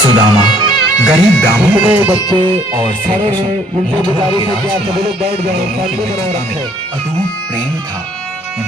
सुदामा गरीब ब्राह्मण जितने बच्चे और खड़े हैं जिनसे गुजारिश है कि आप सभी लोग बैठ जाएं, शांति बनाए रखें। अटूट प्रेम था।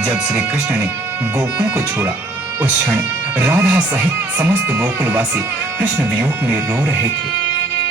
जब श्री कृष्ण ने गोकुल को छोड़ा, उस क्षण राधा सहित समस्त गोकुलवासी कृष्ण वियोग में रो रहे थे।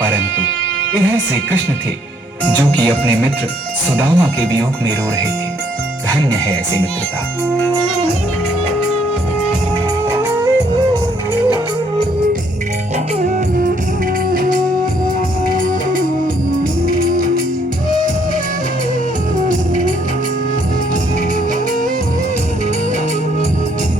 परंतु इधर श्री कृष्ण थे जो कि अपने मित्र सुदामा के वियोग में रो रहे थे। धन्य है ऐसी मित्रता।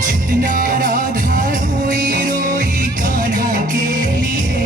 जितना राधा रोई रोई कान्हा के लिए,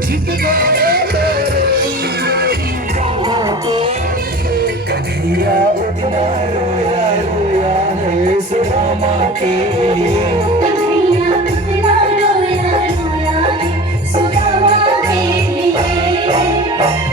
जितना राधा रोई रोई कान्हा के लिए, कन्हैया उतना रोया रोया है सुदामा के लिए। कन्हैया उतना रोया रोया है सुदामा के लिए।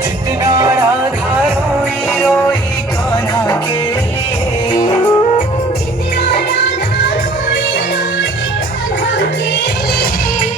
जितना राधा रोई रोई कान्हा के लिए,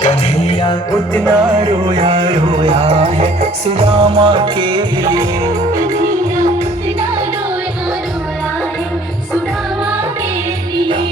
कन्हैया उतना रोया रोया है सुदामा के लिए। कन्हैया उतना रोया रोया है सुदामा के लिए।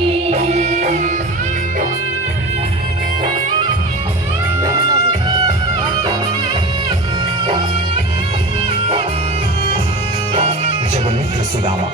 जब मित्र सुदामा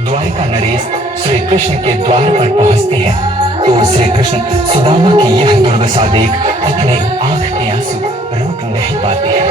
द्वारिका नरेश श्री कृष्ण के द्वार पर पहुंचते हैं तो श्री कृष्ण सुदामा की यह दुर्दशा देख अपने आंख के आंसू रोक नहीं पाते हैं।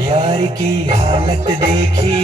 यार की हालत देखी,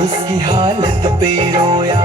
उसकी हालत पे रोया,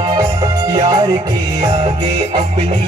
यार के आगे अपनी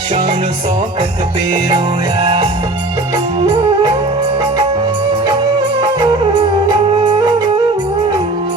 शान शौकत पे रोया।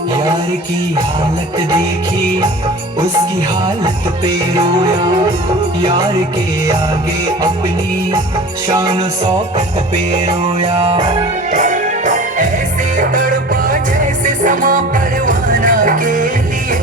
यार की हालत देखी, उसकी हालत पे रोया, यार के आगे अपनी शान शौकत पे रोया। ऐसे तड़पा जैसे समा परवाना के लिए,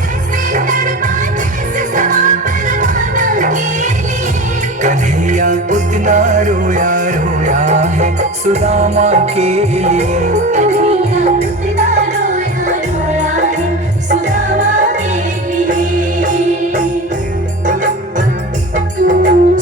ऐसे तड़पा जैसे समा परवाना के लिए। कन्हैया उतना रोया रोया है सुदामा के लिए। कन्हैया उतना रोया रोया है सुदामा के लिए।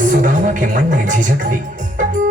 सुदामा के मन में झिझक थी।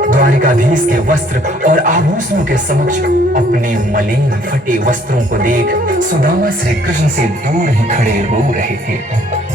द्वारिकाधीश के वस्त्र और आभूषणों के समक्ष अपने मलिन फटे वस्त्रों को देख सुदामा श्री कृष्ण से दूर ही खड़े रो रहे थे।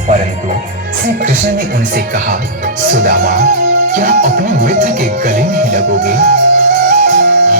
परंतु श्री कृष्ण ने उनसे कहा, सुदामा, क्या अपने मित्र के गले नहीं लगोगे?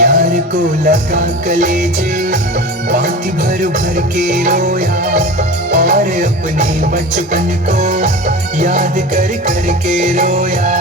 यार को लगा कलेजे, बात भर भर के रोया, और अपने बचपन को याद कर कर के रोया।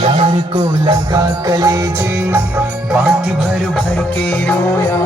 यार को लगा कलेजे, बात भर भर के रोया,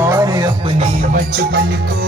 और अपने बचपन को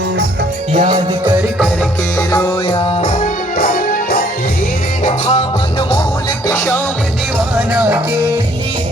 याद कर कर के रोया। ये ऋण था अनमोल की शाम दीवाना के लिए,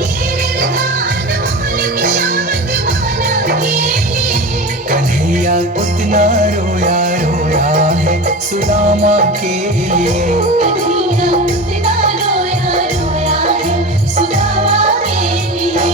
ये ऋण था अनमोल की शाम दीवाना के लिए। कन्हैया उतना रोया रोया है सुदामा के लिए। कन्हैया उतना रोया रोया है सुदामा के लिए।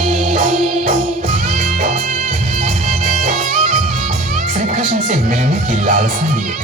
श्री कृष्ण से मिलने की लालसा लिए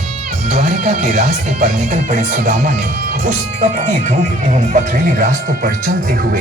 द्वारिका के रास्ते पर निकल पड़े सुदामा ने उस तपती धूप एवं पथरीली रास्तों पर चलते हुए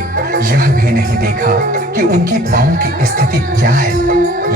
यह भी नहीं देखा कि उनके पांव की स्थिति क्या है।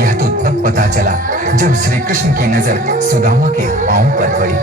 यह तो तब पता चला जब श्री कृष्ण की नजर सुदामा के पांव पर पड़ी।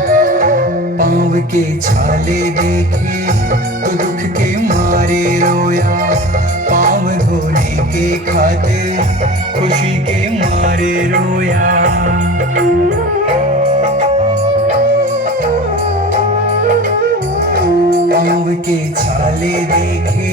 पांव के छाले देखे तो दुख के मारे रोया, पांव धोने के खातिर खुशी के मारे रोया। पांव के छाले देखे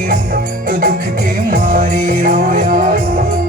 तो दुख के मारे रोया,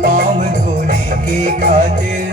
पांव धोने के खातिर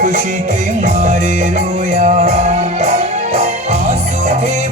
खुशी के मारे रोया। आंसू थे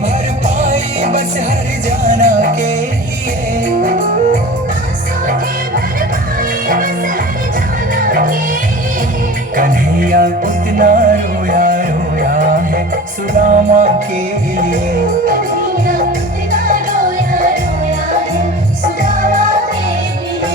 सुदामा के लिए। कन्हैया कितना रोया रोया है सुदामा के लिए।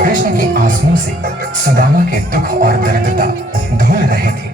कृष्ण के आंसुओं से सुदामा के दुख और दरिद्रता धुल रहे थे।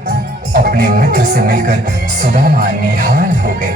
अपने मित्र से मिलकर सुदामा निहाल हो गए।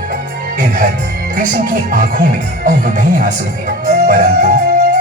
इधर कृष्ण की आंखों में अब भी आंसू थे, परंतु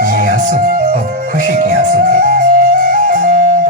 ये आंसू अब खुशी के आंसू थे।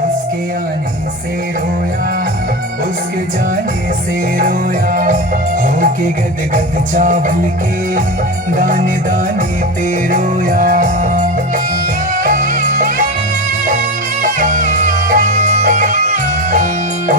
उसके आने से रोया, उसके जाने से रोया, होके गदगद चावल के दाने दाने पे रोया।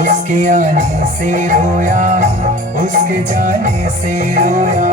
उसके आने से रोया, उसके जाने से रोया,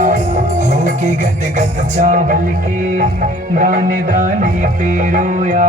होके गदगद चावल के दाने दाने पे रोया।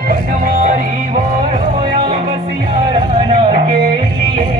बनवारी वो रोया बस याराना के लिए।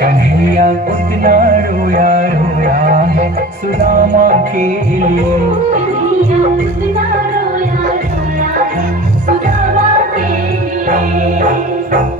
कन्हैया उतना रोया रोया है सुदामा के लिए। कन्हैया कितना रोया रोया है सुदामा के लिए।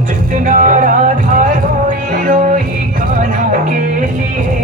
जितना राधा रोई रोई कान्हा के लिए।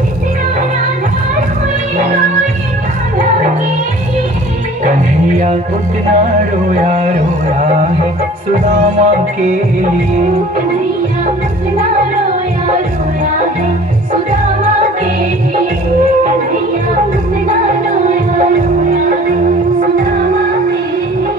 कितना राधा रोई रोई कान्हा के लिए। कन्हैया उतना रोया रोया है सुदामा के लिए। कन्हैया कितना रोया रोया है सुदामा के लिए। कन्हैया कितना रोया रोया है सुदामा के लिए।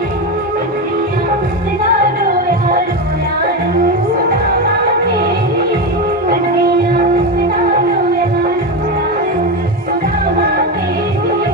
कन्हैया कितना रोया रोया है सुदामा के लिए। कन्हैया कितना रोया रोया है सुदामा के लिए।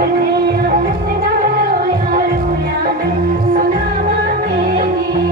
कन्हैया कितना रोया रोया है सुदामा के लिए।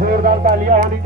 जोरदार तालियां होनी चाहिए।